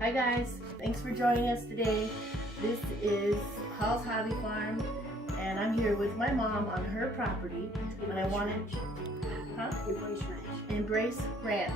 Hi guys, thanks for joining us today. This is Hall's Hobby Farm and I'm here with my mom on her property and I wanted Embrace Ranch.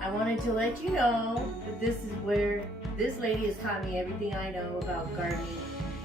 I wanted to let you know that this is where this lady has taught me everything I know about gardening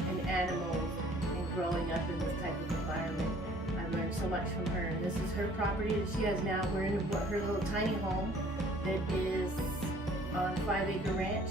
and animals and growing up in this type of environment. I learned so much from her, and this is her property that she has now. We're in her little tiny home that is on 5-acre ranch,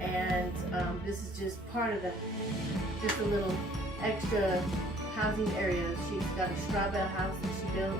and this is just part of just a little extra housing area. She's got a straw bale house that she built,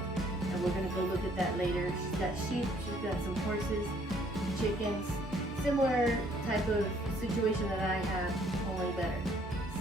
and we're gonna go look at that later. She's got sheep, she's got some horses, chickens, similar type of situation that I have, only better.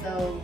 So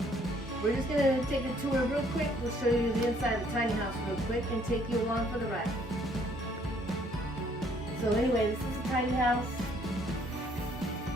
we're just gonna take a tour real quick. We'll show you the inside of the tiny house real quick and take you along for the ride. So anyway, this is a tiny house.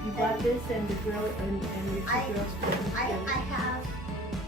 You bought this and the girl and your two girls. I have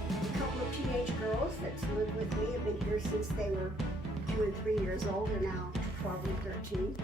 a couple of teenage girls that's lived with me. Have been here since they were 2 and 3 years old. They're now 12 and 13.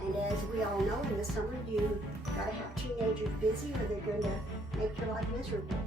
And as we all know, in the summer you gotta have teenagers busy or they're going to make your life miserable.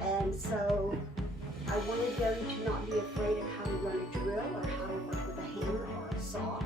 And so I wanted them to not be afraid of how to run a drill or how to work with a hammer or a saw,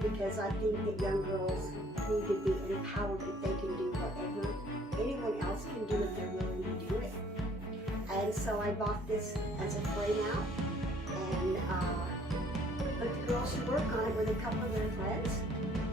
because I think that young girls need to be empowered that they can do whatever anyone else can do if they're willing to do it. And so I bought this as a frame out, and but the girls who work on it with a couple of their friends,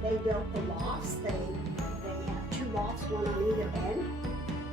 they built the lofts. They have 2 lofts, one on either end.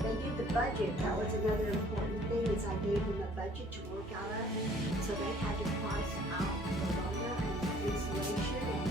They did the budget. That was another important thing, is I gave them a budget to work out of. So they had to price out the lumber and the insulation and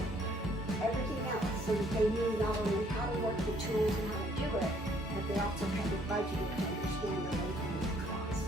everything else, so that they knew not only how to work the tools and how to do it, but they also had the budget to understand the labor and the cost.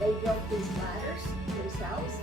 They built these ladders themselves,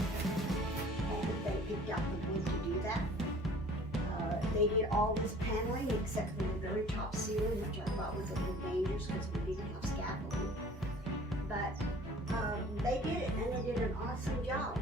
and they picked out the wood to do that. They did all this paneling except for the very top ceiling, which I thought was a little dangerous because we didn't have scaffolding. But they did it, and they did an awesome job.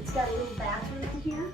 It's got a little bathroom in here.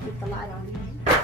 Keep the light on here.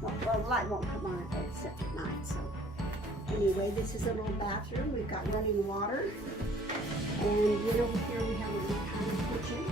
Well, the light won't come on except at night. So anyway, this is a little bathroom. We've got running water. And right over here we have a little tiny kitchen.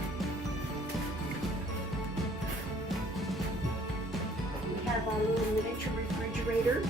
We have our little miniature refrigerator,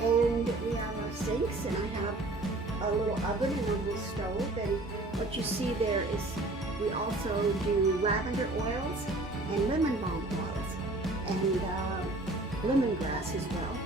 and we have our sinks, and I have a little oven and a little stove. And what you see there is we also do lavender oils and lemon balm oils and lemongrass as well.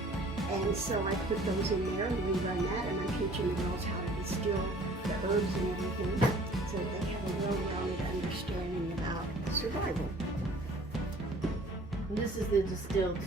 And so I put those in there, and we run that, and I'm teaching the girls how to distill the herbs and everything, so that they have a well-rounded understanding about survival. And this is the distilled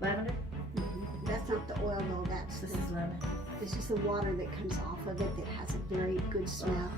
lavender? Mm-hmm. That's not the oil though, This is lemon. This is the water that comes off of it that has a very good smell.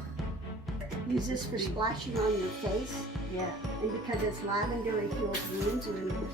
Use this for splashing on your face. Yeah. And because it's lavender, it heals wounds. It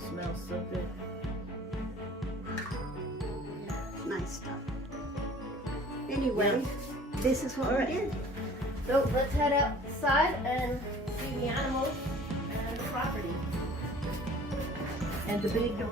smells so good. Yeah, it's nice stuff. Anyway. Yeah. This is what we did. So let's head outside and see the animals and the property. And the big dog.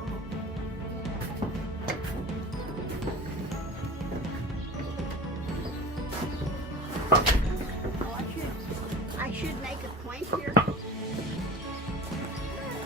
I should make a point here.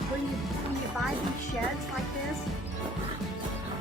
When you buy these sheds like this,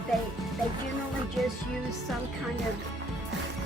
they generally just use some kind of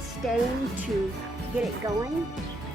stain to get it going,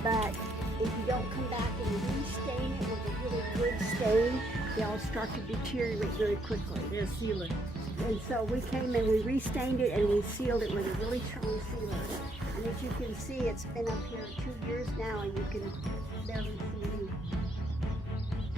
but if you don't come back and re-stain it with a really good stain, they'll start to deteriorate very quickly. They're sealer. And so we came and we re-stained it and we sealed it with a really strong sealer. And as you can see, it's been up here 2 years now, and you can barely see any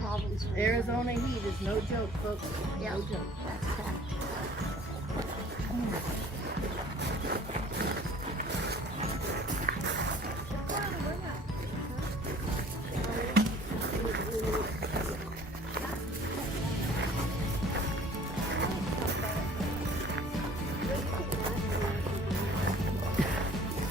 problems. Arizona heat is no joke, folks. Yeah, no joke. That's fact.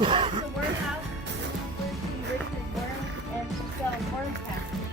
That's the warehouse where she raises worms and she sells worm patches.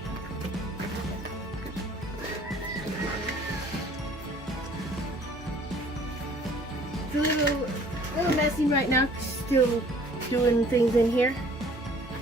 working right now, still doing things in here.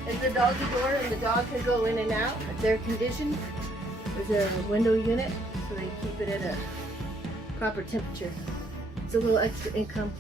There's the doggy door, and the dog can go in and out. It's air conditioned. There's a window unit, so they keep it at a proper temperature. It's a little extra income.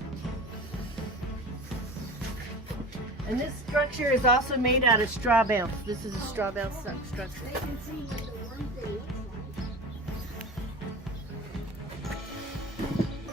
And this structure is also made out of straw bales. This is a straw bale structure. They can see what the worm thing looks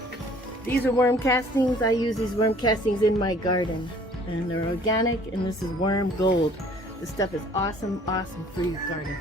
like. These are worm castings. I use these worm castings in my garden. And they're organic, and this is worm gold. This stuff is awesome, awesome for your garden.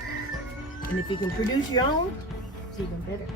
And if you can produce your own, it's even better.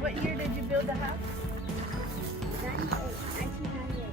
What year did you build the house? 1998.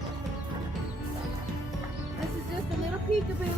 This is just a little peekaboo of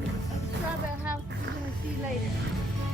the straw bale house that you're going to see later.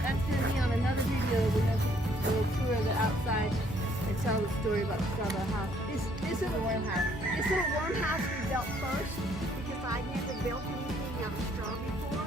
That's going to be on another video. We're going to do a little tour of the outside and tell the story about the straw bale house. This is a worm house. This little worm house we built first because I'd never built anything out of straw before,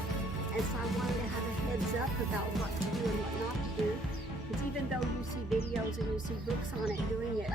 and so I wanted to have a heads up about what to do and what not to do. Because even though you see videos and you see books on it, doing it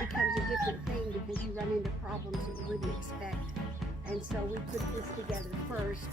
becomes a different thing because you run into problems that you wouldn't expect. And so we put this together first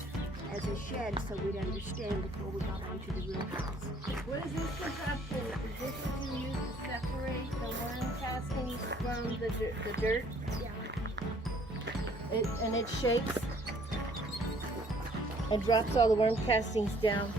as a shed so we'd understand before we got onto the real house. What is this contraption? Is this what you use to separate the worm castings from the dirt? Yeah. And it shakes and drops all the worm castings down.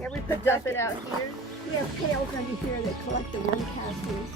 Yeah, we Dump it out here. We have pails under here that collect the worm castings.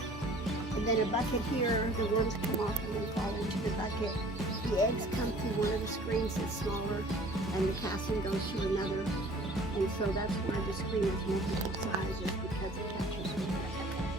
And then a bucket here, the worms come off and then fall into the bucket. The eggs come through one of the screens that's smaller, and the casting goes to another. And so that's why the screen is multiple sizes, because it catches different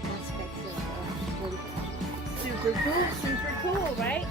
aspects of worm castings. Super cool, right?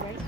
Right?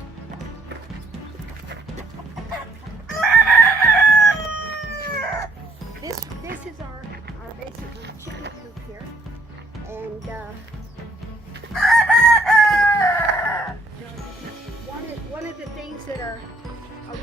This is our basically chicken coop here, and one of the things that are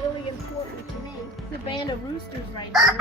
really important to me. It's a band of roosters right here.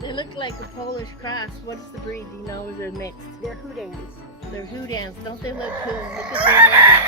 They look like a Polish cross. What is the breed? Do you know? Or they're mixed? They're Houdans. They're Houdans. Don't they look cool? Look at their heads.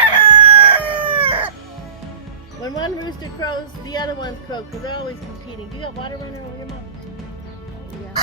When one rooster crows, the other ones crow because they're always competing. Do you got water running over your mouth? Yeah.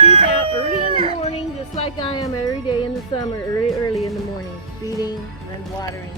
She's out early in the morning, just like I am every day in the summer, early in the morning, feeding and watering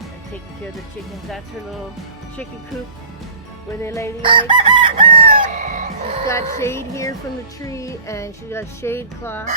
and taking care of the chickens. That's her little chicken coop where they lay the eggs. She's got shade here from the tree, and she got shade cloth.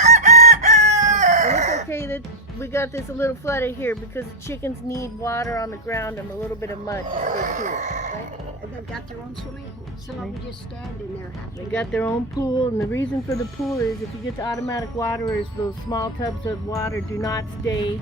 And it's okay that we got this a little flooded here because the chickens need water on the ground and a little bit of mud to stay cool, right? And they've got their own swimming pool. Some of them just stand in there. They got their own pool, and the reason for the pool is if you get to automatic waterers, those small tubs of water do not stay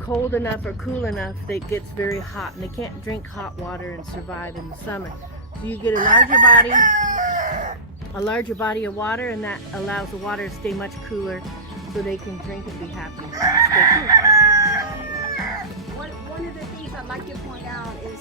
cold enough or cool enough. It gets very hot, and they can't drink hot water and survive in the summer. So you get a larger body of water, and that allows the water to stay much cooler so they can drink and be happy. Stay cool. One of the things I'd like to point out is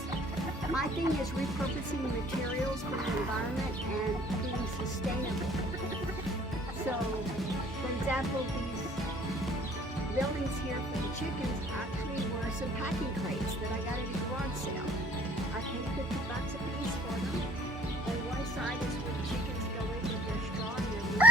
my thing is repurposing materials for the environment and being sustainable. So, for example, these buildings here for the chickens actually were some packing crates that I got at a garage sale. I paid $50 a piece for them, and one side is where the chickens go in with their straw and their meat,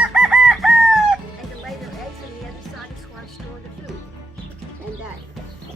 and to lay their eggs, and the other side is where I store the food. And that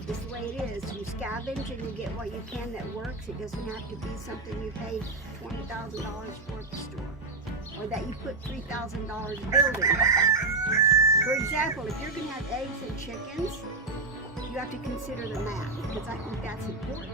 is the way it is. You scavenge and you get what you can that works. It doesn't have to be something you pay $20,000 for at the store, or that you put $3,000 building. For example, if you're going to have eggs and chickens, you have to consider the math, because I think that's important.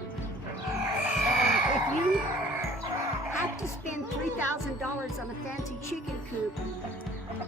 And if you have to spend $3,000 on a fancy chicken coop,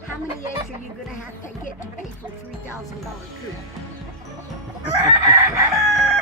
how many eggs are you going to have to get to pay for a $3,000 coop?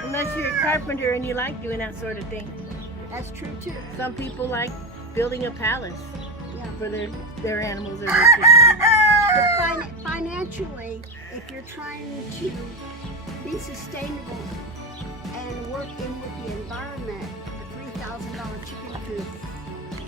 Unless you're a carpenter and you like doing that sort of thing. That's true too. Some people like building a palace Yeah. for their animals or their chickens. But financially, if you're trying to be sustainable and work in with the environment, a $3,000 chicken coop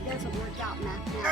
doesn't work out mathematically.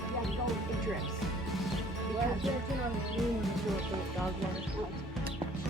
You have to go in drips. Well, I can't turn on the screen when you do it for the dog water.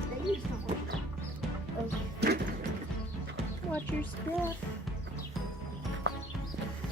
They use the word. Watch your step.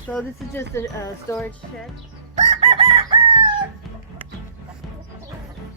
So this is just a storage shed.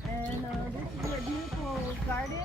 And this is a beautiful garden.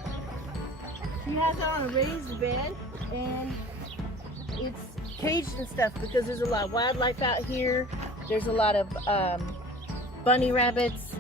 She has it on a raised bed, and it's caged and stuff because there's a lot of wildlife out here. There's a lot of bunny rabbits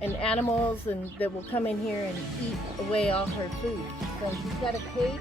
and animals and that will come in here and eat away all her food. So she's got a cage,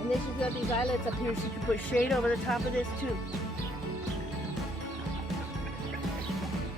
and then she's got these eyelets up here. She can put shade over the top of this too.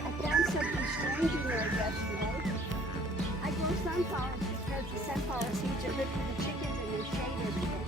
I found something strange in there yesterday. I grow sunflowers because the sunflower seeds are good for the chickens and they shade everything.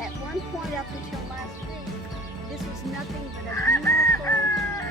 At one point up until last week, this was nothing but a beautiful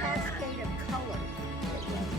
cascade of color. It was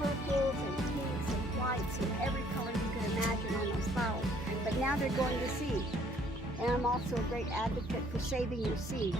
purples and pinks and whites and every color you could imagine on those flowers. But now they're going to seed. And I'm also a great advocate for saving your seed.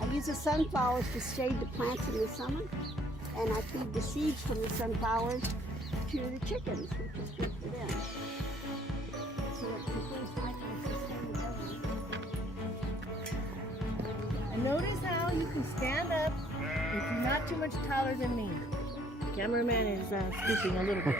I use the sunflowers to shade the plants in the summer, and I feed the seeds from the sunflowers to the chickens, which is good for them. So it improves sustainability. And notice how you can stand up if you're not too much taller than me. Cameraman is scooping a little bit.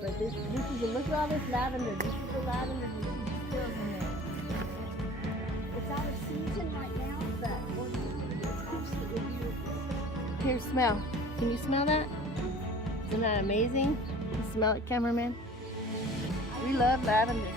But this is look at all this lavender. This is the lavender that you still in there. It's out of season right now, but organically it's absolutely beautiful. Here, smell. Can you smell that? Isn't that amazing? You smell it, cameraman? We love lavender.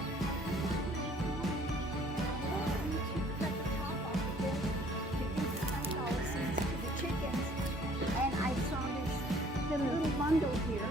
Little bundle here,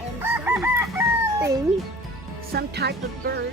and some type of bird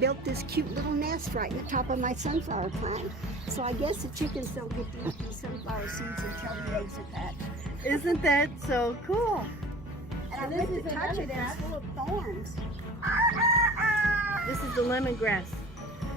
built this cute little nest right in the top of my sunflower plant. So I guess the chickens don't get to eat these sunflower seeds until the eggs are hatched. Isn't that so cool? And I went to touch it and it's full of thorns. This is the lemongrass.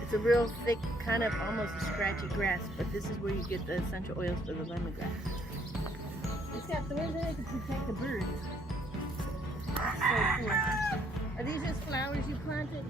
It's a real thick, kind of almost a scratchy grass, but this is where you get the essential oils for the lemongrass. It's got thorns in it to protect the birds. That's so cool. Are these just flowers you planted?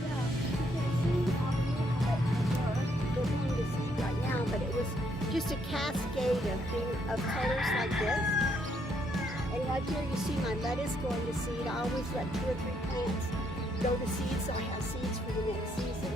Yeah, you can see how beautiful they're doing the seed right now, but it was just a cascade of colors like this. And right here you see my lettuce going to seed. I always let 2 or 3 plants go to seed so I have seeds for the next season.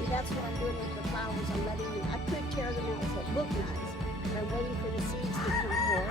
And that's what I'm doing with the flowers. I'm letting them, I could tear them out so it look nice, but I'm waiting for the seeds to come forth.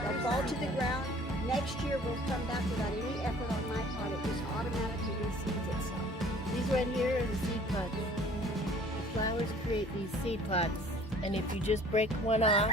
They'll fall to the ground. Next year will come back without any effort on my part. It just automatically reseeds itself. These right here are the seed pods. The flowers create these seed pods, and if you just break one off,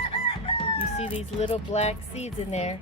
you see these little black seeds in there,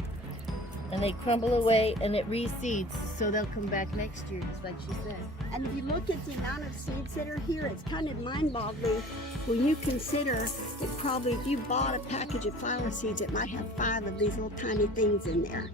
and they crumble away and it reseeds, so they'll come back next year, just like she said. And if you look at the amount of seeds that are here, it's kind of mind-boggling when you consider that probably if you bought a package of flower seeds, it might have 5 of these little tiny things in there.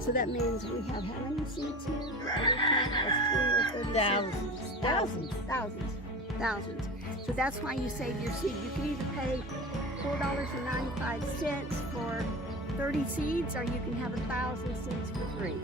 So that means we have how many seeds here? Every plant has 20 or 30 thousands. So that's why you save your seed. You can either pay $4.95 for 30 seeds, or you can have 1,000 seeds for free.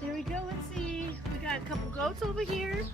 There we go. Let's see. We got a couple goats over here.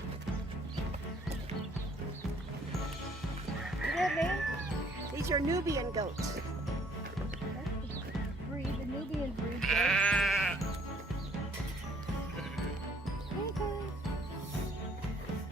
These are Nubian goats. Breed. Nubian breed goats.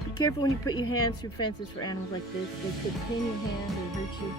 Be careful when you put your hands through fences for animals like this. They could pin your hand or hurt you.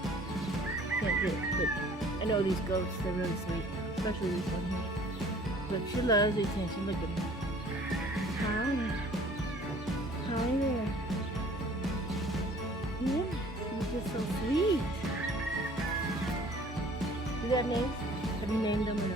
Can't get it, but I know these goats, they're really sweet, especially this one here. Look, she loves the attention. Look at her. Hi. Hi there. Yeah, she's just so sweet. You got names? Have you named them or no?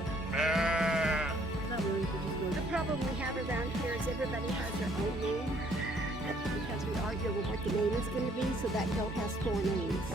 Not really, but just go. The problem we have around here is everybody has their own name because we argue over what the name is going to be, so that goat has 4 names.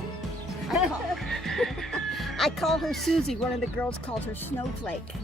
I call her Susie. One of the girls calls her Snowflake.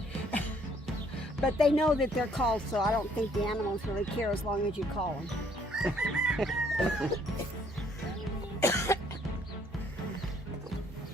But they know that they're called, so I don't think the animals really care as long as you call them.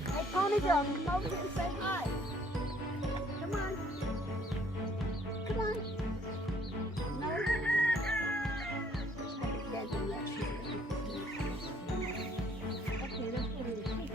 Hey, Pony Girl, come over here and say hi. Come on. Come on. No? Okay, let's go to the sheep.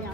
Yeah,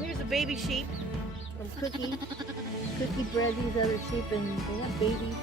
Here's a baby sheep from Cookie. Cookie bred these other sheep and they have babies.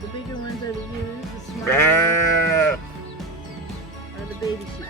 The bigger ones are the ewes, the smaller ones are the baby sheep.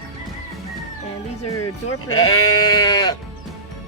And these are Dorper.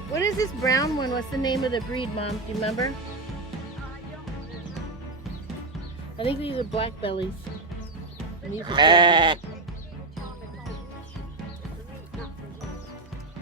What is this brown one? What's the name of the breed, Mom? Do you remember? I think these are black bellies. And these are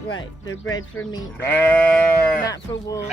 right, they're bred for meat, not for wool.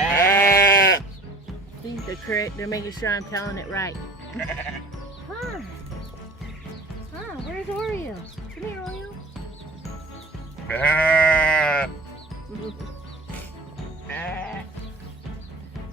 See, they're correct. They're making sure I'm telling it right. Huh? Huh? Where's Oreo? Come here, Oreo.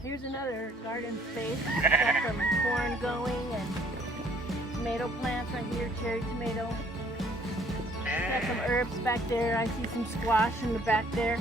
Here's another garden space. Got some corn going and tomato plants right here, cherry tomato. Got some herbs back there. I see some squash in the back there.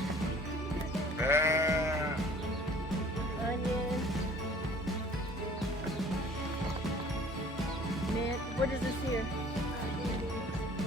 Onions. Mint. What is this here?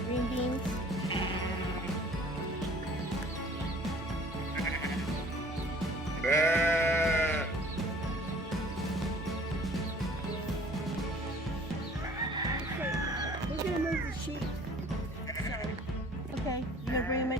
Green beans. We're going to move the sheep. Okay, you gonna bring them in?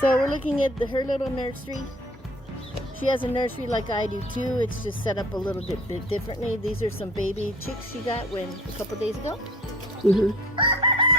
So we're looking at her little nursery. She has a nursery like I do too. It's just set up a little bit differently. These are some baby chicks she got a couple days ago.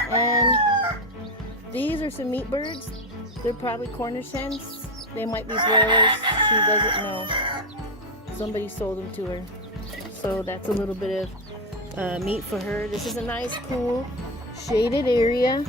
And these are some meat birds. They're probably Cornish hens. They might be broilers. She doesn't know. Somebody sold them to her. So that's a little bit of meat for her. This is a nice, cool, shaded area.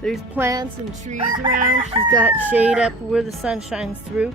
There's plants and trees around. She's got shade up where the sun shines through.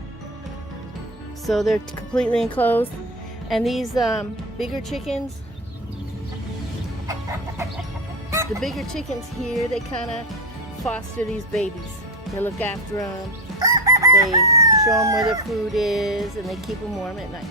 So they're completely enclosed. And these bigger chickens, the bigger chickens here, they kind of foster these babies. They look after them. They show them where their food is, and they keep them warm at night.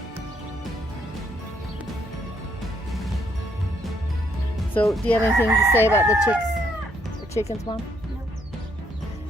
So, do you have anything to say about the chickens, Mom?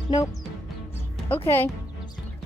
Nope. Okay.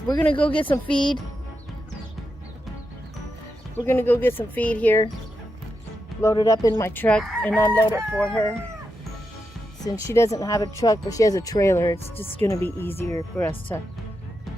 We're gonna go get some feed. We're gonna go get some feed here. Load it up in my truck and unload it for her. Since she doesn't have a truck, but she has a trailer, it's just gonna be easier for us to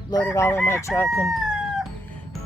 load it all in my truck. And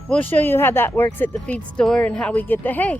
we'll show you how that works at the feed store and how we get the hay.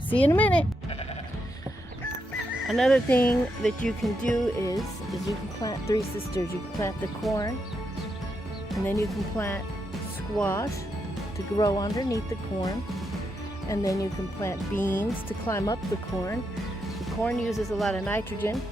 See you in a minute. Another thing that you can do is you can plant 3 sisters. You can plant the corn, and then you can plant squash to grow underneath the corn, and then you can plant beans to climb up the corn. The corn uses a lot of nitrogen,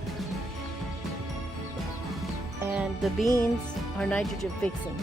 and the beans are nitrogen fixing.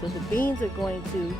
So the beans are going to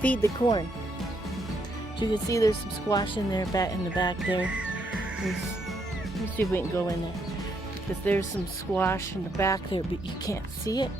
feed the corn. So you can see there's some squash in there, in the back there. Let me see if we can go in there, because there's some squash in the back there, but you can't see it.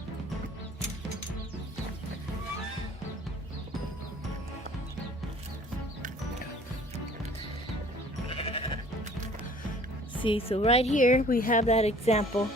See, so right here we have that example.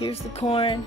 Here's the corn,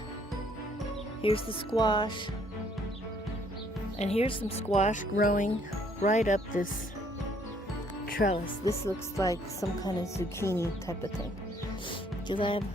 here's the squash, and here's some squash growing right up this trellis. This looks like some kind of zucchini type of thing. Because I have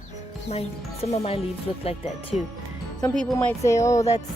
some of my leaves look like that too. Some people might say, oh, that's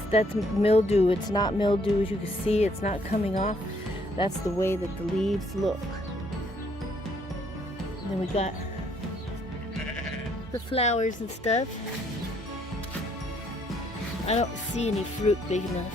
mildew. It's not mildew. As you can see, it's not coming off. That's the way that the leaves look. And then we got the flowers and stuff. I don't see any fruit big enough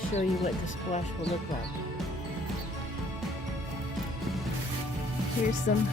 to show you what the squash will look like. Here's some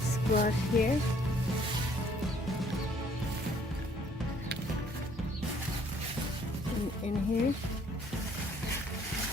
squash here. In here.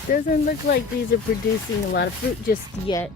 Doesn't look like these are producing a lot of fruit just yet.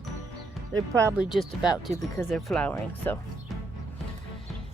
They're probably just about to because they're flowering. So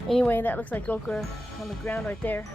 anyway, that looks like okra on the ground right there.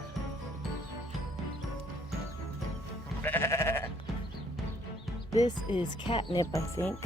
This is catnip, I think.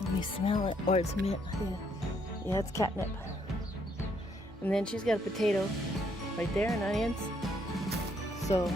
Let me smell it. Or it's mint. Yeah, it's catnip. And then she's got a potato right there and onions. So,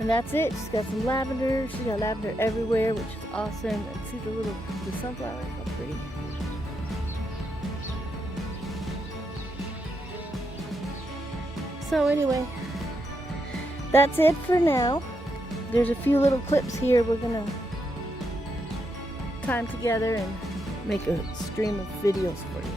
and that's it. She's got some lavender. She's got lavender everywhere, which is awesome. And see the sunflower, how pretty. So anyway, that's it for now. There's a few little clips here we're gonna time together and make a stream of videos for you.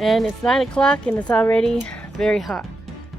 And it's 9 o'clock and it's already very hot.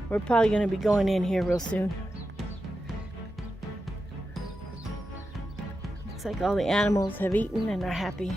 We're probably going to be going in here real soon. Looks like all the animals have eaten and are happy.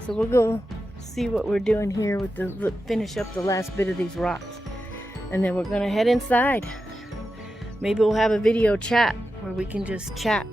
So we'll go see what we're doing here with the finish up the last bit of these rocks. And then we're going to head inside. Maybe we'll have a video chat where we can just chat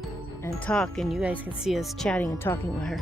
and talk and you guys can see us chatting and talking with her.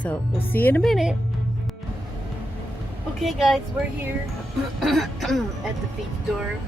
So we'll see you in a minute. Okay guys, we're here at the feed store.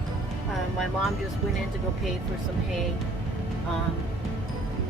My mom just went in to go pay for some hay.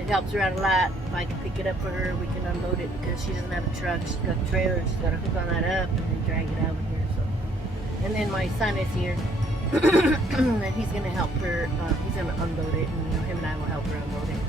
It helps her out a lot. If I can pick it up for her, we can unload it because she doesn't have a truck. She's got a trailer. She's got to hook on that up and then drag it out of here. So, and then my son is here and he's going to help her. He's going to unload it, and him and I will help her unload it.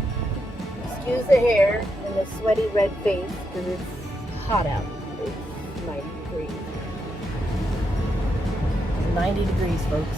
Excuse the hair and the sweaty red face because it's hot out. It's 90 degrees. 90 degrees, folks.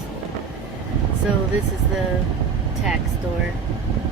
So this is the tack store.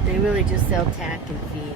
They really just sell tack and feed.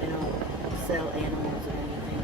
They don't sell animals or anything.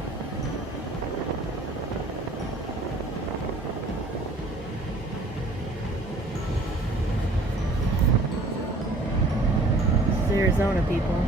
This is Arizona, people.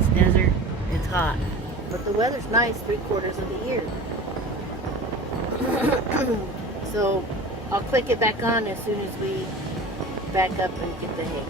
It's desert. It's hot. But the weather's nice 3/4 of the year. So I'll click it back on as soon as we back up and get the hay.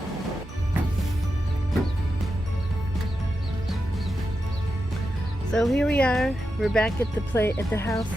So here we are. We're back at the house.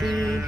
The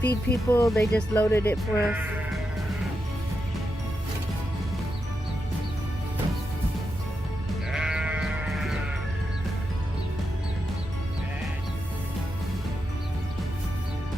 feed people, they just loaded it for us.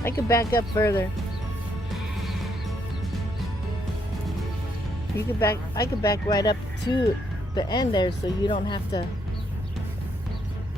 I could back up further. I could back right up to the end there so you don't have to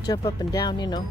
jump up and down, you know.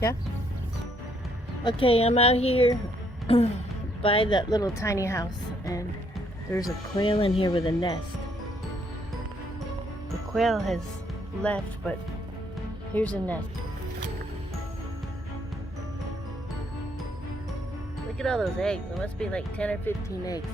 Yeah? Okay, I'm out here by that little tiny house and there's a quail in here with a nest. The quail has left, but here's a nest. Look at all those eggs. There must be like 10 or 15 eggs.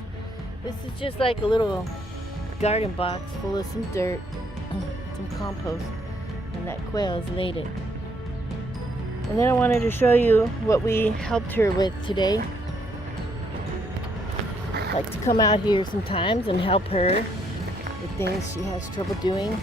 This is just like a little garden box full of some dirt, some compost, and that quail has laid it. And then I wanted to show you what we helped her with today. I like to come out here sometimes and help her with things she has trouble doing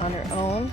on her own.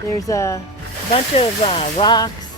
There's a bunch of rocks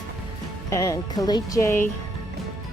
and caliche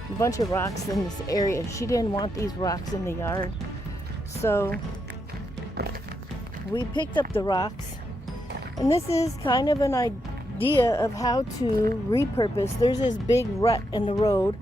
a bunch of rocks in this area. She didn't want these rocks in the yard. So we picked up the rocks. And this is kind of an idea of how to repurpose. There's this big rut in the road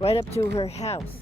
right up to her house.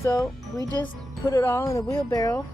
So we just put it all in a wheelbarrow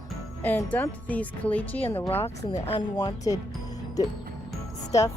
and dumped these caliche and the rocks and the unwanted stuff,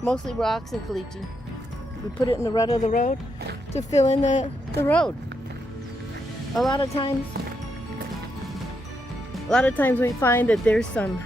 mostly rocks and caliche. We put it in the rut of the road to fill in the road. A lot of times we find that there's some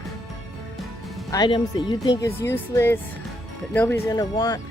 items that you think is useless that nobody's going to want.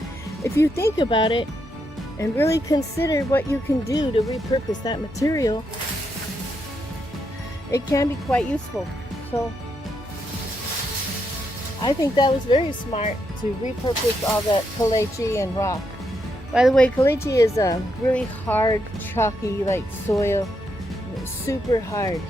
If you think about it and really consider what you can do to repurpose that material, it can be quite useful. So I think that was very smart to repurpose all that caliche and rock. By the way, caliche is a really hard, chalky like soil. It's super hard.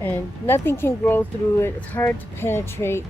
And nothing can grow through it. It's hard to penetrate.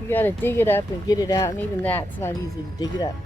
You got to dig it up and get it out, and even that's not easy to dig it up.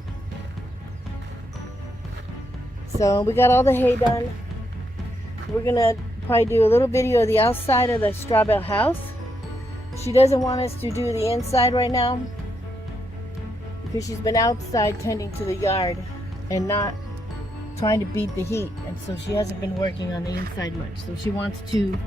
So we got all the hay done. We're gonna probably do a little video of the outside of the straw bale house. She doesn't want us to do the inside right now because she's been outside tending to the yard and not trying to beat the heat, and so she hasn't been working on the inside much. So she wants to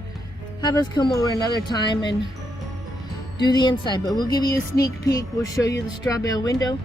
have us come over another time and do the inside, but we'll give you a sneak peek. We'll show you the straw bale window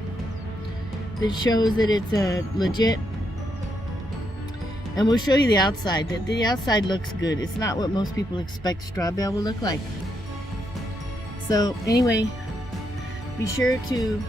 that shows that it's legit, and we'll show you the outside. The outside looks good. It's not what most people expect straw bale will look like. So anyway, be sure to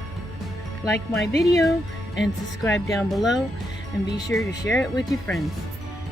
like my video and subscribe down below, and be sure to share it with your friends.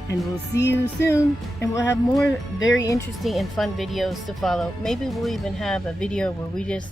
And we'll see you soon, and we'll have more very interesting and fun videos to follow. Maybe we'll even have a video where we just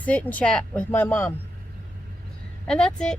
sit and chat with my mom. And that's it.